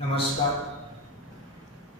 નમસ્કાર.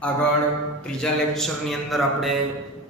આગળ ત્રીજા લેક્ચરની અંદર આપણે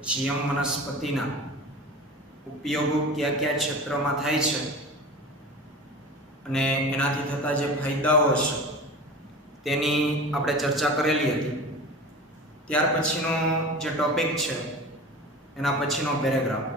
જીએમ વનસ્પતિના ઉપયોગો કયા કયા ક્ષેત્રમાં થાય છે અને એનાથી થતા જે ફાયદાઓ છે તેની આપણે ચર્ચા કરેલી હતી. ત્યાર પછીનો જે ટોપિક છે એના પછીનો પેરેગ્રાફ.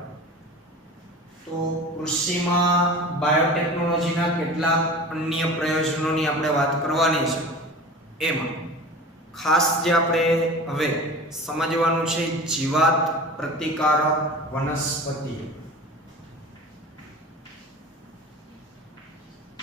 તો કૃષિમાં બાયોટેકનોલોજીના કેટલાક અન્ય પ્રયોજનોની આપણે વાત કરવાની છે. એમાં ખાસ જે આપણે હવે સમજવાનું છે જીવાત પ્રતિકારક વનસ્પતિ.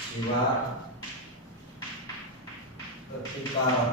જીવાત પ્રતિકારક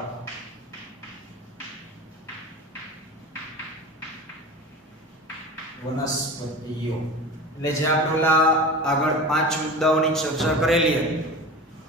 વનસ્પતિઓ એટલે જે આપણે આગળ 5 મુદ્દાઓની ચર્ચા કરેલી હતી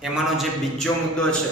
એમાંનો જે બીજો મુદ્દો છે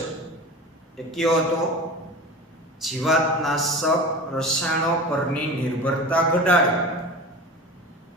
એ કયો હતો? જીવાતનાશક રસાયણો પરની નિર્ભરતા ઘટાડવી,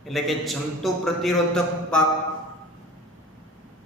એટલે કે જંતુ પ્રતિરોધક પાક.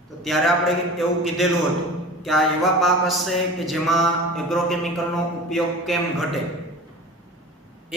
તો ત્યારે આપણે એવું કીધેલું હતું કે આ એવા પાક હશે કે જેમાં એગ્રોકેમિકલનો ઉપયોગ કેમ ઘટે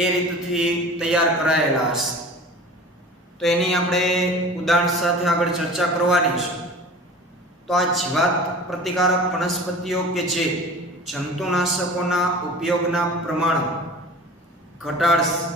એ રીતથી તૈયાર કરાયેલા હશે. તો એની આપણે ઉદાહરણ સાથે આગળ ચર્ચા કરવાની છે. તો આ જીવાત પ્રતિકારક વનસ્પતિઓ કે જે જંતુનાશકોના ઉપયોગના પ્રમાણ ઘટાડશે,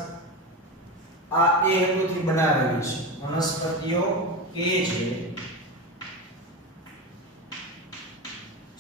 આ એ હેતુથી બનાવેલી છે વનસ્પતિઓ કે જે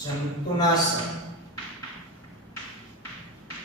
જંતુનાશક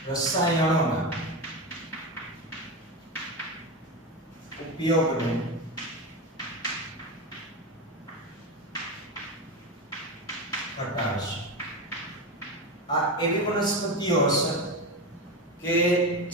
રસાયણોના ઉપયોગને ઘટાડશે. આ એવી વનસ્પતિઓ હશે કે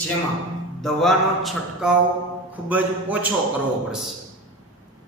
જેમાં દવાનો છંટકાવ ખૂબ જ ઓછો કરવો પડશે,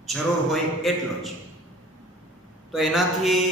જરૂર હોય એટલો જ. તો એનાથી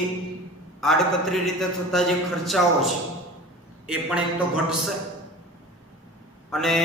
આડકતરી રીતે થતા જે ખર્ચાઓ છે એ પણ એક તો ઘટશે અને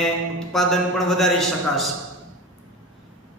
ઉત્પાદન પણ વધારી શકાશે.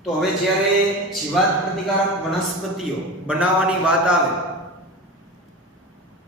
તો હવે જ્યારે જીવાત પ્રતિકારક વનસ્પતિઓ બનાવવાની વાત આવે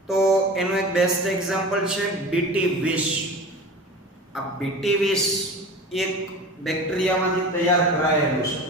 તો એનું એક બેસ્ટ એક્ઝામ્પલ છે BT20. આ BT20 એક બેક્ટેરિયામાંથી તૈયાર કરાયેલું છે.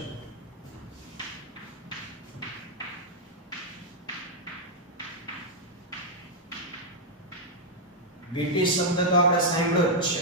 BT શબ્દ તો આપણે સાંભળ્યો જ છે,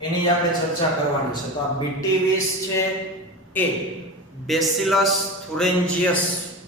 એની આપણે ચર્ચા કરવાની છે. તો આ BT20 છે એ બેસિલસ થુરેન્જીયસ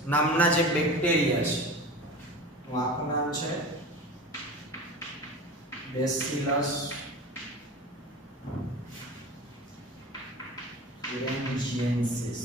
નામના જે બેક્ટેરિયા છે, આખું નામ છે બેસિલસ થુરેન્જીએન્સિસ.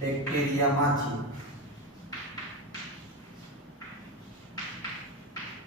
બેક્ટેરિયામાંથી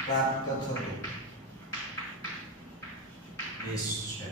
પ્રાપ્ત થતું વિષ છે.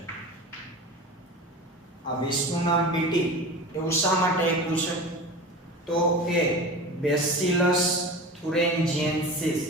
આ વિષનું નામ BT એવું શા માટે આપ્યું છે? તો કે બેસિલસ થુરેન્જીએન્સિસ.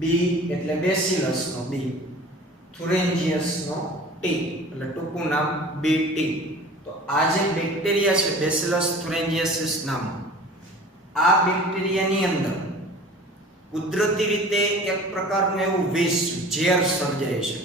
B એટલે બેસિલસ નો B, થુરેન્જીયસ નો T એટલે ટૂંકું નામ BT. તો આ જે બેક્ટેરિયા છે બેસિલસ થુરેન્જીએન્સિસ નામ, આ બેક્ટેરિયાની અંદર કુદરતી રીતે એક પ્રકારનું એવું વિષ ઝેર સર્જાય છે,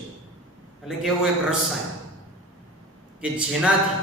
એટલે કે એવું એક રસાયણ કે જેનાથી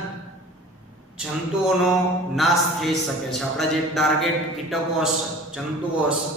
જંતુઓનો નાશ થઈ શકે છે. આપણા જે ટાર્ગેટ કીટકો હશે, જંતુઓ હશે,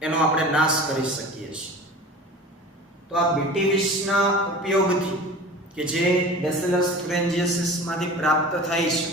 એનો આપણે નાશ કરી શકીએ છીએ. તો આ BT20ના ઉપયોગથી કે જે બેસિલસ થુરેન્જીએન્સિસ માંથી પ્રાપ્ત થાય છે,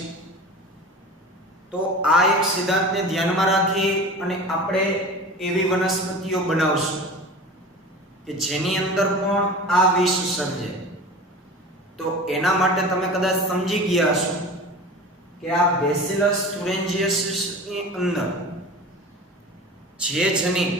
તો આ એક સિદ્ધાંતને ધ્યાનમાં રાખી અને આપણે એવી વનસ્પતિઓ બનાવશું કે જેની અંદર પણ આ વિષ સર્જે. તો એના માટે તમે કદાચ સમજી ગયા હશો કે આ બેસિલસ થુરેન્જીએન્સિસ ની અંદર જે જનીન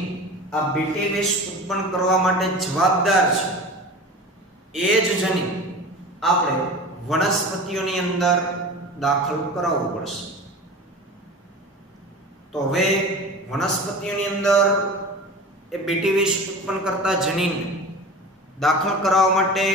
આ BT20 ઉત્પન્ન કરવા માટે જવાબદાર છે એ જ જનીન આપણે વનસ્પતિઓની અંદર દાખલ કરાવવું પડશે. તો હવે વનસ્પતિઓની અંદર એ BT20 ઉત્પન્ન કરતા જનીન દાખલ કરાવવા માટે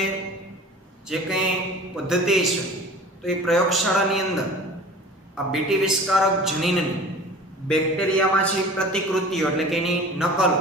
જે કંઈ પદ્ધતિ છે તો એ પ્રયોગશાળાની અંદર આ બીટી વિષકારક જનીનની બેક્ટેરિયામાંથી પ્રતિકૃતિઓ એટલે કે એની નકલ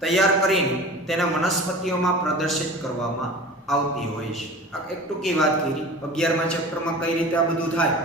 તૈયાર કરીને તેને વનસ્પતિઓમાં પ્રદર્શિત કરવામાં આવતી હોય છે. આ એક ટૂંકી વાત કરી. 11મા ચેપ્ટરમાં કઈ રીતે આ બધું થાય,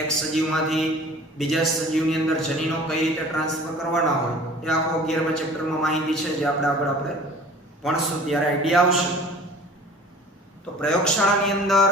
એક સજીવમાંથી બીજા સજીવની અંદર જનીનો કઈ રીતે ટ્રાન્સફર કરવાના હોય એ આખો 11મા ચેપ્ટરમાં માહિતી છે, જે આપણે ભણશું ત્યારે આઈડિયા આવશે. તો પ્રયોગશાળાની અંદર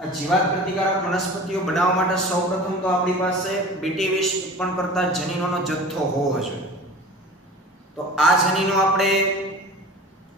આ જીવાત પ્રતિકારક વનસ્પતિઓ બનાવવા માટે સૌપ્રથમ તો આપણી પાસે બીટી વિષ ઉત્પન્ન કરતા જનીનોનો જથ્થો હોવો જોઈએ. તો આ જનીનો આપણે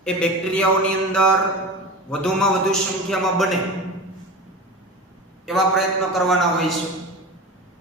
એ બેક્ટેરિયાઓની અંદર વધુમાં વધુ સંખ્યામાં બને એવા પ્રયત્નો કરવાના હોય છે,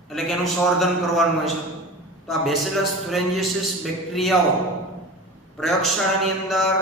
એટલે કે એનું સંવર્ધન કરવાનું હોય છે. તો આ બેસિલસ thuringiensis બેક્ટેરિયાઓ પ્રયોગશાળાની અંદર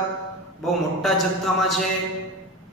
બહુ મોટા જથ્થામાં છે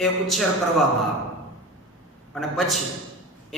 એ ઉછેર કરવામાં આવે અને પછી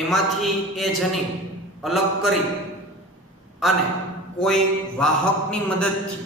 એમાંથી એ જનીન અલગ કરી અને કોઈ વાહકની મદદથી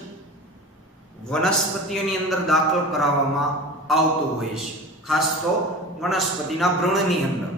વનસ્પતિઓની અંદર દાખલ કરાવવામાં આવતું હોય છે, ખાસ તો વનસ્પતિના ભ્રૂણની અંદર,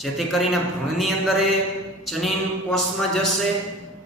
જેથી કરીને ભ્રૂણની અંદર એ જનીન કોષમાં જશે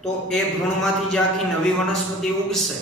તો એ ભ્રૂણમાંથી જે આખી નવી વનસ્પતિ ઉગશે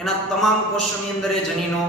એના તમામ કોષોની અંદર એ જનીનો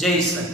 જઈ શકે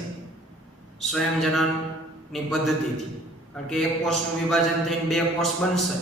સ્વયંજનનની પદ્ધતિથી. કારણ કે એક કોષનું વિભાજન થઈને બે કોષ બનશે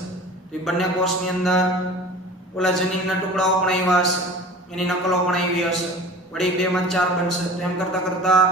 તો એ બંને કોષની અંદર ઓલા જનીનના ટુકડાઓ પણ આવ્યા હશે, એની નકલો પણ આવી હશે, વળી 2 માં 4 બનશે. તો એમ કરતા કરતા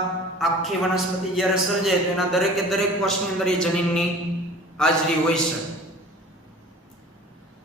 આખી વનસ્પતિ જ્યારે સર્જાય તો એના દરેકે દરેક કોષની અંદર એ જનીનની હાજરી હોય છે,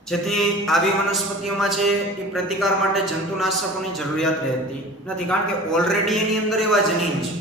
જેથી આવી વનસ્પતિઓમાં છે એ પ્રતિકાર માટે જંતુનાશકોની જરૂરિયાત રહેતી નથી. કારણ કે ઓલરેડી એની અંદર એવા જનીન છે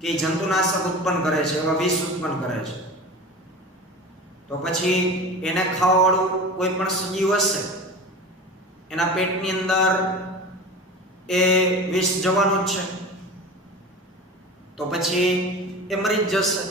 કે જંતુનાશક ઉત્પન્ન કરે છે, એવા વિષ ઉત્પન્ન કરે છે. તો પછી એને ખાવાવાળું કોઈ પણ સજીવ હશે એના પેટની અંદર એ વિષ જવાનું જ છે, તો પછી એ મરી જ જશે.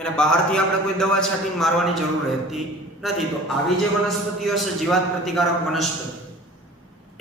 એને બહારથી આપણે કોઈ દવા છાંટીને મારવાની જરૂર રહેતી નથી. તો આવી જે વનસ્પતિઓ છે જીવાત પ્રતિકારક વનસ્પતિ,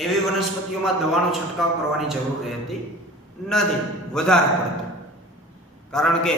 એવી વનસ્પતિઓમાં દવાનો છંટકાવ કરવાની જરૂર રહેતી નથી વધારે પડતો. કારણ કે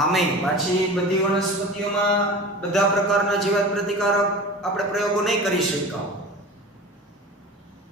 આમે પાછી બધી વનસ્પતિઓમાં બધા પ્રકારના જીવાત પ્રતિકારક આપણે પ્રયોગો નહીં કરી શકતા,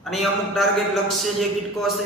અને અમુક ટાર્ગેટ લક્ષ્ય જે કીટકો હશે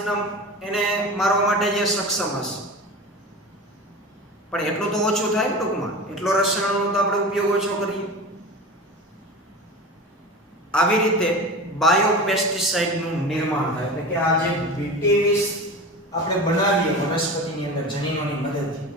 એને મારવા માટે જે સક્ષમ હશે, પણ એટલું તો ઓછું થાય. ટૂંકમાં એટલો રસાયણોનો તો આપણે ઉપયોગ ઓછો કરીએ. આવી રીતે બાયોપેસ્ટિસાઇડનું નિર્માણ થાય, એટલે કે આ જે બીટી વિષ આપણે બનાવીએ વનસ્પતિની અંદર જનીનોની મદદથી,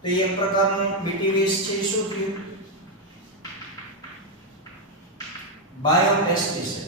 તો એ એક પ્રકારનું બીટી વિષ છે. શું થયું? બાયોપેસ્ટિસાઇડ.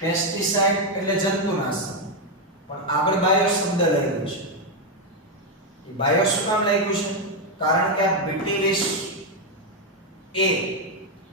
પેસ્ટિસાઇડ એટલે જંતુનાશક, પણ આગળ બાયો શબ્દ લાગ્યો છે. એ બાયો શું કામ લાગ્યું છે? કારણ કે આ બીટી વિષ એ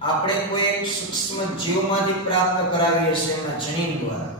આપણે કોઈ એક સૂક્ષ્મ જીવમાંથી પ્રાપ્ત કરાવીએ છીએ એના જનીન દ્વારા.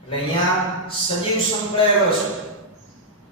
એટલે અહીંયા સજીવ સંકળાયેલો છે.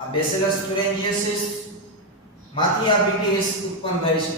આ બેસિલસ thuringiensis માંથી આ બીટી વિષ ઉત્પન્ન થાય છે,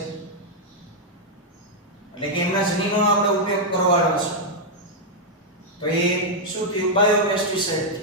એટલે કે એમના જનીનોનો આપણે ઉપયોગ કરવાનો છે. તો એ શું થયું? બાયોપેસ્ટિસાઇડ.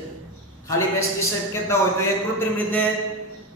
ખાલી પેસ્ટિસાઇડ કહેતા હોય તો એ કૃત્રિમ રીતે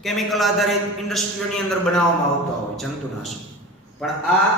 કેમિકલ આધારિત ઇન્ડસ્ટ્રીઓની અંદર બનાવવામાં આવતા હોય જંતુનાશક, પણ આ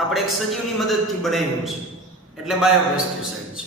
આપણે એક સજીવની મદદથી બનાવ્યું છે એટલે બાયોપેસ્ટિસાઇડ છે.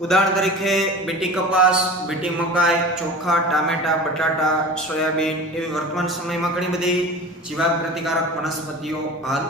ઉદાહરણ તરીકે બીટી કપાસ, બીટી મકાઈ, ચોખા, ટામેટા, બટાટા, સોયાબીન એવી વર્તમાન સમયમાં ઘણી બધી જીવાત પ્રતિકારક વનસ્પતિઓ હાલ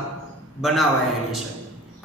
બનાવાયેલી છે.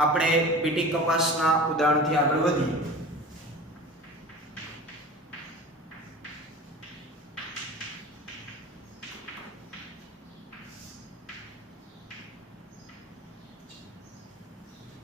આપણે બીટી કપાસના ઉદાહરણથી આગળ વધીએ.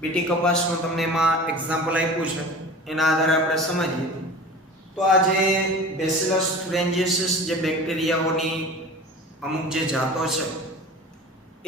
બીટી કપાસનું તમને એમાં એક્ઝામ્પલ આપ્યું છે, એના આધારે આપણે સમજીએ તો આ જે બેસિલસ thuringiensis જે બેક્ટેરિયાઓની અમુક જે જાતો છે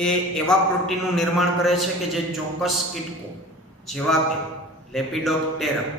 એ એવા પ્રોટીનનું નિર્માણ કરે છે કે જે ચોક્કસ કીટકો જેવા કે લેપિડોપ્ટેરા,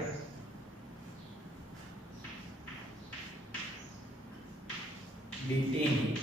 બીટીની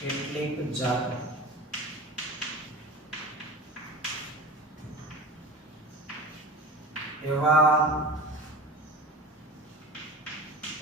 કેટલીક જાતો, એવા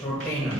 પ્રોટીન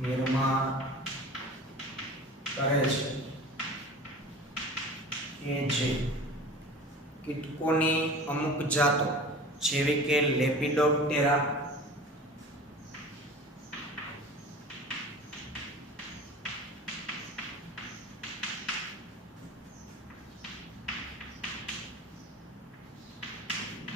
નિર્માણ કરે છે કે જે કીટકોની અમુક જાતો જેવી કે લેપિડોપ્ટેરા,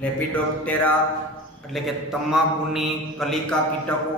લેપિડોપ્ટેરા એટલે કે તમાકુની કલિકા કીટકો,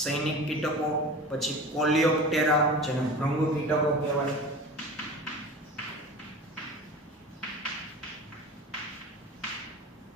સૈનિક કીટકો, પછી કોલિયોપ્ટેરા જેને ભૃંગ કીટકો કહેવાય,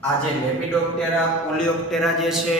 આ જે લેપિડોપ્ટેરા કોલિયોપ્ટેરા જે છે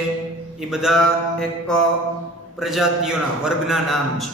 એ બધા એક પ્રજાતિઓના વર્ગના નામ છે.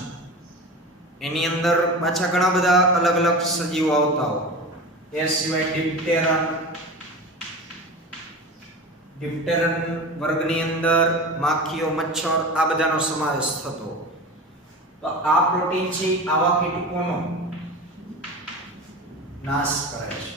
એની અંદર પાછા ઘણા બધા અલગ અલગ સજીવો આવતા હોય. એ સિવાય ડિપ્ટેરન વર્ગની અંદર માખીઓ, મચ્છર આ બધાનો સમાવેશ થતો. તો આ પ્રોટીન છે આવા કીટકોનો નાશ કરે છે.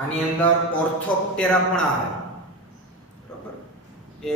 આની અંદર ઓર્થોપ્ટેરા પણ આવે, બરાબર. એ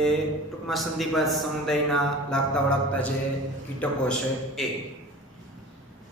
ટૂંકમાં સંધિપાદ સમુદાયના લાગતા વળગતા જે કીટકો છે એ.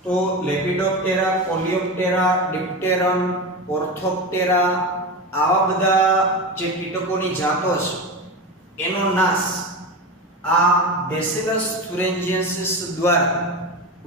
તો લેપિડોપ્ટેરા, કોલિયોપ્ટેરા, ડિપ્ટેરન, ઓર્થોપ્ટેરા આવા બધા જે કીટકોની જાતો છે એનો નાશ આ બેસિલસ થુરિન્જિયન્સિસ દ્વારા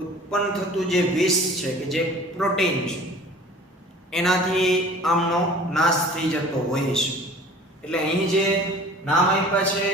ઉત્પન્ન થતું જે વિષ છે કે જે પ્રોટીન છે એનાથી આમનો નાશ થઈ જતો હોય છે. એટલે અહીં જે નામ આપ્યા છે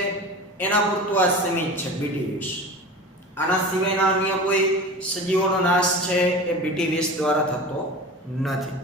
એના પૂરતું આ સીમિત છે બીટી વિષ. આના સિવાયના અન્ય કોઈ સજીવોનો નાશ છે એ બીટી વિષ દ્વારા થતો નથી.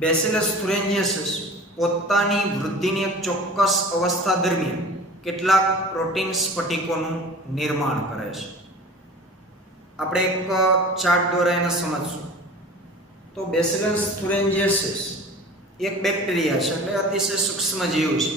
બેસિલસ થુરિન્જિયન્સિસ પોતાની વૃદ્ધિની એક ચોક્કસ અવસ્થા દરમિયાન કેટલાક પ્રોટીન સ્ફટિકોનું નિર્માણ કરે છે. આપણે એક ચાર્ટ દ્વારા એને સમજશું. તો બેસિલસ થુરિન્જિયન્સિસ એક બેક્ટેરિયા છે, એટલે અતિશય સૂક્ષ્મ જીવ છે.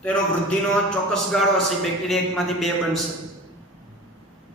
તો એનો વૃદ્ધિનો ચોક્કસ ગાળો હશે. બેક્ટેરિયા એકમાંથી બે બનશે,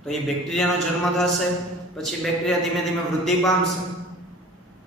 તો એ બેક્ટેરિયાનો જન્મ થશે, પછી બેક્ટેરિયા ધીમે ધીમે વૃદ્ધિ પામશે.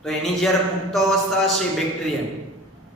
તો એની જ્યારે પુખ્ત અવસ્થા હશે બેક્ટેરિયાની,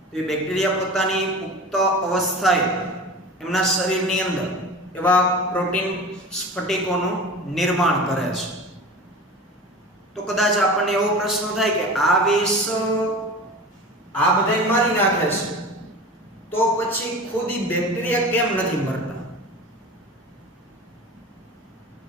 તો એ બેક્ટેરિયા પોતાની પુખ્ત અવસ્થાએ એમના શરીરની અંદર એવા પ્રોટીન સ્ફટિકોનું નિર્માણ કરે છે. તો કદાચ આપણને એવો પ્રશ્ન થાય કે આ વિષ આ બધાને મારી નાખે છે, તો પછી ખુદ બેક્ટેરિયા કેમ નથી મરતા?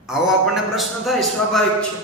આવો આપણને પ્રશ્ન થાય, સ્વાભાવિક છે.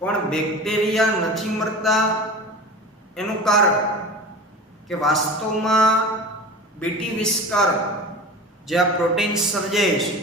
પણ બેક્ટેરિયા નથી મરતા એનું કારણ કે વાસ્તવમાં બીટી વિષકારક જે આ પ્રોટીન સર્જાય છે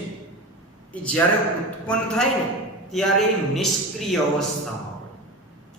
એ જ્યારે ઉત્પન્ન થાય ને ત્યારે નિષ્ક્રિય અવસ્થામાં હોય.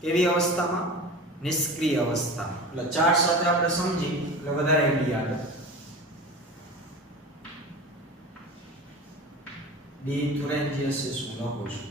કેવી અવસ્થામાં? નિષ્ક્રિય અવસ્થામાં. એટલે ચાર્ટ સાથે આપણે સમજી એટલે વધારે આઈડિયા આવે. ડી થુરિન્જિયન્સિસ હું લખું છું.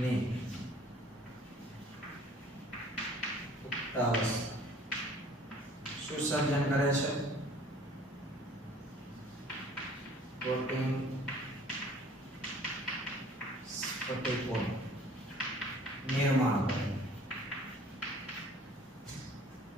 ની શું સર્જન કરે છે? પ્રોટીન સ્ફટિકો નિર્માણ કરે.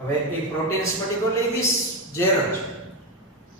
હવે એ પ્રોટીન સ્ફટિકો એટલે વિષ ઝેર છે.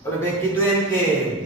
હવે મેં કીધું એમ કે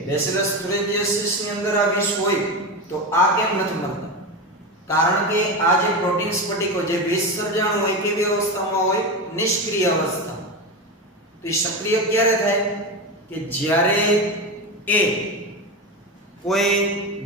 બેસિલસ થુરિન્જિયન્સિસ ની અંદર આ વિષ હોય તો આ કેમ નથી મળતા? કારણ કે આ જે પ્રોટીન સ્ફટિકો જે વિષ સર્જાણું હોય કેવી અવસ્થામાં હોય? નિષ્ક્રિય અવસ્થામાં. તો એ સક્રિય ક્યારે થાય? કે જ્યારે એ કોઈ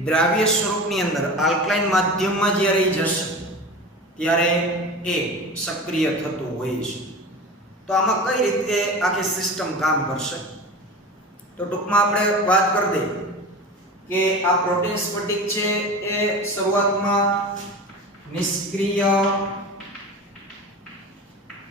દ્રાવ્ય સ્વરૂપની અંદર આલ્કલાઇન માધ્યમમાં જ્યારે જશે ત્યારે એ સક્રિય થતું હોય છે. તો આમાં કઈ રીતે આખી સિસ્ટમ કામ કરશે? તો ટૂંકમાં આપણે વાત કરી દઈએ કે આ પ્રોટીન સ્ફટિક છે એ શરૂઆતમાં નિષ્ક્રિય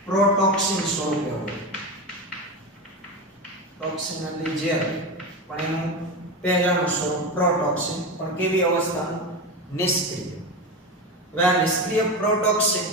પ્રોટોક્સિન સ્વરૂપે હોય. ટોક્સિન એટલે ઝેર, પણ એનું પહેલાનું સ્વરૂપ પ્રોટોક્સિન, પણ કેવી અવસ્થામાં? નિષ્ક્રિય. હવે આ નિષ્ક્રિય પ્રોટોક્સિન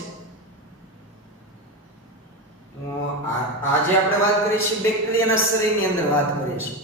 આજે આપણે વાત કરીએ છીએ બેક્ટેરિયાના શરીરની અંદર વાત કરીએ છીએ,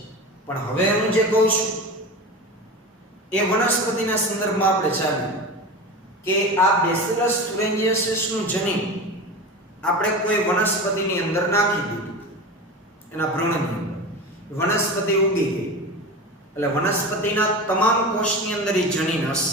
પણ હવે હું જે કહું છું એ વનસ્પતિના સંદર્ભમાં આપણે ચાલીએ કે આ બેસિલસ thuringiensis નું જનીન આપણે કોઈ વનસ્પતિની અંદર નાખી દીધું, એના ભ્રૂણની અંદર વનસ્પતિ ઉગી ગઈ, એટલે વનસ્પતિના તમામ કોષની અંદર એ જનીન હશે.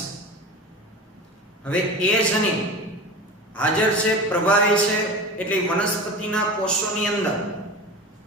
હવે એ જનીન હાજર છે, પ્રભાવી છે, એટલે વનસ્પતિના કોષોની અંદર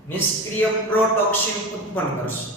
નિષ્ક્રિય પ્રોટોક્સિન ઉત્પન્ન કરશે.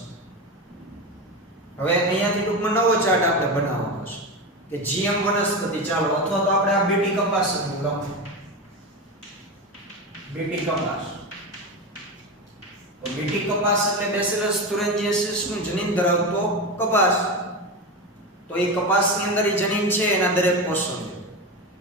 હવે અહીંયાથી ટૂંકમાં નવો ચાર્ટ આપણે બનાવવાનો છે કે જીએમ વનસ્પતિ, ચાલો અથવા તો આપણે આ બીટી કપાસ લખો, બીટી કપાસ. તો બીટી કપાસ એટલે બેસિલસ thuringiensis નું જનીન ધરાવતો કપાસ. તો એ કપાસની અંદર એ જનીન છે એના દરેક કોષો,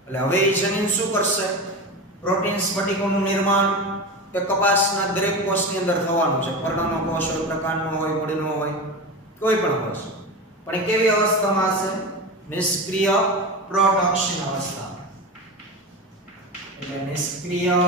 એટલે હવે એ જનીન શું કરશે? પ્રોટીન સ્ફટિકોનું નિર્માણ એ કપાસના દરેક કોષની અંદર થવાનું છે. પર્ણનો કોષ હોય, પ્રકાંડનો હોય, મૂળનો હોય, કોઈ પણ કોષ, પણ એ કેવી અવસ્થામાં હશે? નિષ્ક્રિય પ્રોટોક્સિન અવસ્થામાં. એટલે નિષ્ક્રિય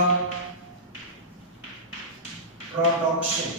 પ્રોટોક્સિન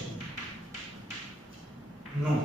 નું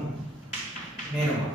નિર્માણ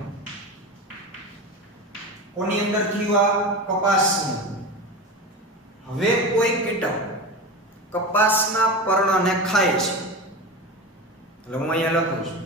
કોની અંદર થયું? આ કપાસની. હવે કોઈ કીટક કપાસના પર્ણને ખાય છે, એટલે હું અહીંયા લખું છું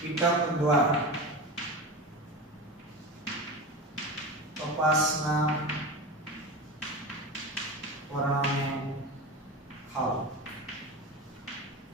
કીટક દ્વારા કપાસના પર્ણને ખાવ,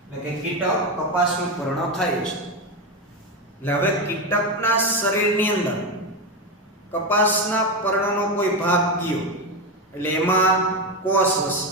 એટલે કે કીટક કપાસનું પર્ણ ખાય છે. એટલે હવે કીટકના શરીરની અંદર કપાસના પર્ણનો કોઈ ભાગ ગયો, એટલે એમાં કોષ હશે,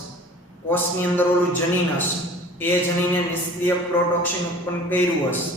કોષની અંદર ઓલું જનીન હશે, એ જનીને નિષ્ક્રિય પ્રોટોક્સિન ઉત્પન્ન કર્યું હશે.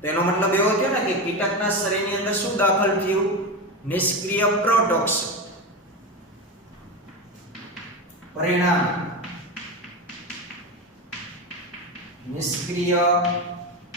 તો એનો મતલબ એવો થયો ને કે કીટકના શરીરની અંદર શું દાખલ થયું? નિષ્ક્રિય પ્રોટોક્સિન. પરિણામ નિષ્ક્રિય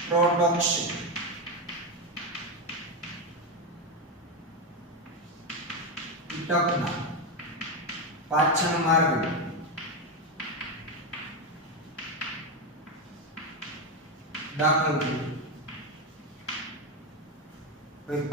પ્રોટોક્સિન કીટકના પાચન માર્ગ દાખલ થયું.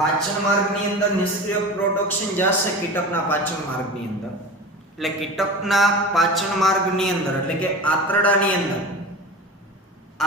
પાચન માર્ગની અંદર નિષ્ક્રિય પ્રોટોક્સિન જશે કીટકના પાચન માર્ગની અંદર, એટલે કીટકના પાચન માર્ગની અંદર એટલે કે આંતરડાની અંદર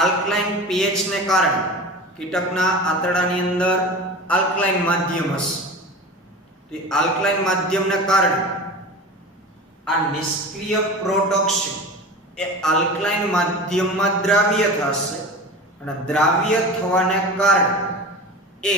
આલ્કલાઇન pH ને કારણે કીટકના આંતરડાની અંદર આલ્કલાઇન માધ્યમ હશે. તો આલ્કલાઇન માધ્યમને કારણે આ નિષ્ક્રિય પ્રોટોક્સિન એ આલ્કલાઇન માધ્યમમાં દ્રાવ્ય થશે, અને દ્રાવ્ય થવાને કારણે એ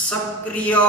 સક્રિય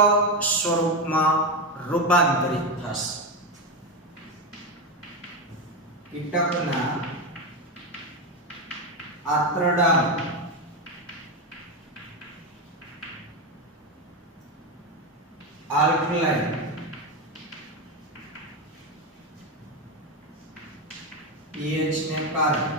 સ્વરૂપમાં રૂપાંતરિત થશે. કીટકના આંતરડા આલ્કલાઇન pH ને કારણે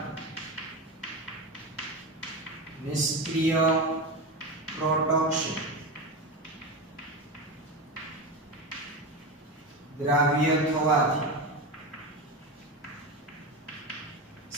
નિષ્ક્રિય પ્રોટોક્સિન દ્રાવ્ય થવાથી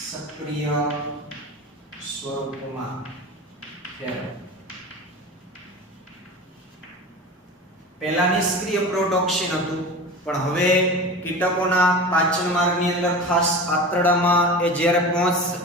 સક્રિય સ્વરૂપમાં ફેરવાય. પહેલા નિષ્ક્રિય પ્રોટોક્સિન હતું, પણ હવે કીટકોના પાચન માર્ગની અંદર ખાસ આંતરડામાં એ જ્યારે પહોંચશે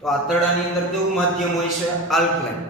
તો આંતરડાની અંદર કેવું માધ્યમ હોય છે? આલ્કલાઇન.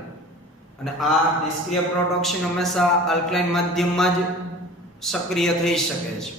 અને આ નિષ્ક્રિય પ્રોટોક્સિન હંમેશા આલ્કલાઇન માધ્યમમાં જ સક્રિય થઈ શકે છે.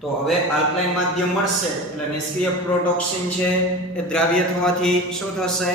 તો હવે આલ્કલાઇન માધ્યમ મળશે એટલે નિષ્ક્રિય પ્રોટોક્સિન છે એ દ્રાવ્ય થવાથી શું થશે?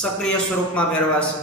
સક્રિય સ્વરૂપમાં ફેરવાશે.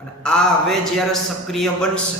અને આ હવે જ્યારે સક્રિય બનશે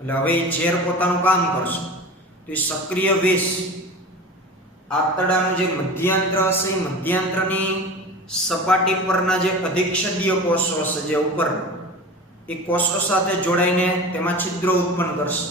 એટલે હવે ઝેર પોતાનું કામ કરશે. તો એ સક્રિય વિષ આંતરડાનું જે મધ્યાંત્ર હશે એ મધ્યાંત્રની સપાટી પરના જે અધિક્ષદીય કોષો હશે, જે ઉપર એ કોષો સાથે જોડાઈને તેમાં છિદ્રો ઉત્પન્ન કરશે.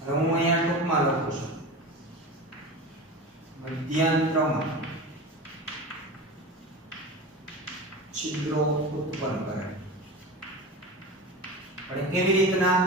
હવે હું અહીંયા ટૂંકમાં લખું છું મધ્યાંત્રમાં છિદ્રો ઉત્પન્ન કરે. પણ કેવી રીતના?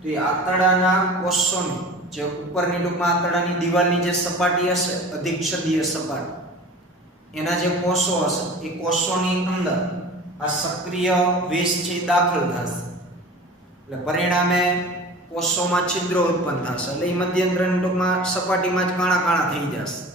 તો એ આંતરડાના કોષોની જે ઉપરની ટૂંકમાં આંતરડાની દિવાલની જે સપાટી હશે અધિક્ષદીય સપાટી એના જે કોષો હશે એ કોષોની અંદર આ સક્રિય વિષ છે દાખલ થશે એટલે પરિણામે કોષોમાં છિદ્રો ઉત્પન્ન થશે એટલે એ મધ્યંતરની ટૂંકમાં સપાટીમાં જ કાણા કાણા થઈ જશે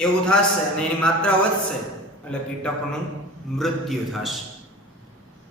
એવું થશે અને એની માત્રા વધશે એટલે કીટકનું મૃત્યુ થશે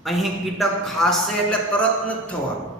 અહીં કીટક ખાશે એટલે તરત નથી થવાનું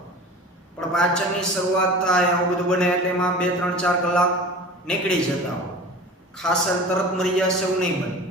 પણ પાચનની શરૂઆત થાય આવું બધું બને એટલે એમાં 2, 3, 4 કલાક નીકળી જતા હોય ખાશે તરત મરી જશે એવું નહીં બને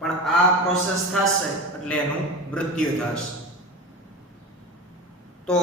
પણ આ પ્રોસેસ થશે એટલે એનું મૃત્યુ થશે તો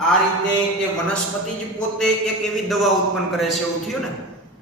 આ રીતે એ વનસ્પતિ જ પોતે એક એવી દવા ઉત્પન્ન કરે છે એવું થયું ને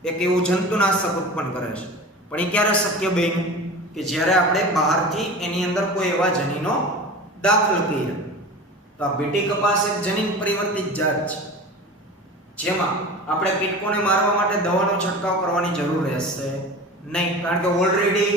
એક એવું જંતુનાશક ઉત્પન્ન કરે છે પણ એ ક્યારે શક્ય બન્યું કે જ્યારે આપણે બહારથી એની અંદર કોઈ એવા જનીનો દાખલ કર્યા તો આ બીટી કપાસ એક જનીન પરિવર્તિત જાત છે જેમાં આપણે કીટકોને મારવા માટે દવાનો છંટકાવ કરવાની જરૂર રહેશે નહીં કારણ કે ઓલરેડી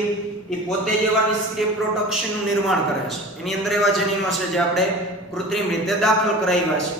એ પોતે જ એવા નિષ્ક્રિય પ્રોટેક્શનનું નિર્માણ કરે છે એની અંદર એવા જનીનો છે જે આપણે કૃત્રિમ રીતે દાખલ કરાવ્યા છે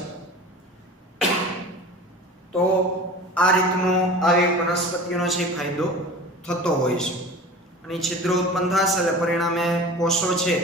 તો આ રીતનો આ એક વનસ્પતિનો છે ફાયદો થતો હોય છે અને છિદ્રો ઉત્પન્ન થશે એટલે પરિણામે કોષો છે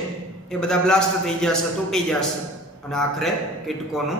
એ બધા બ્લાસ્ટ થઈ જશે તૂટી જશે અને આખરે કીટકોનું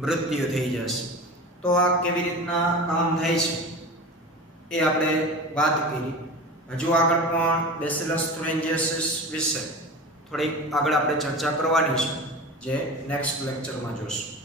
મૃત્યુ થઈ જશે તો આ કેવી રીતના કામ થાય છે એ આપણે વાત કરી હજુ આગળ પણ બેસિલસ thuringiensis વિશે થોડીક આગળ આપણે ચર્ચા કરવાની છે જે નેક્સ્ટ લેક્ચરમાં જોશું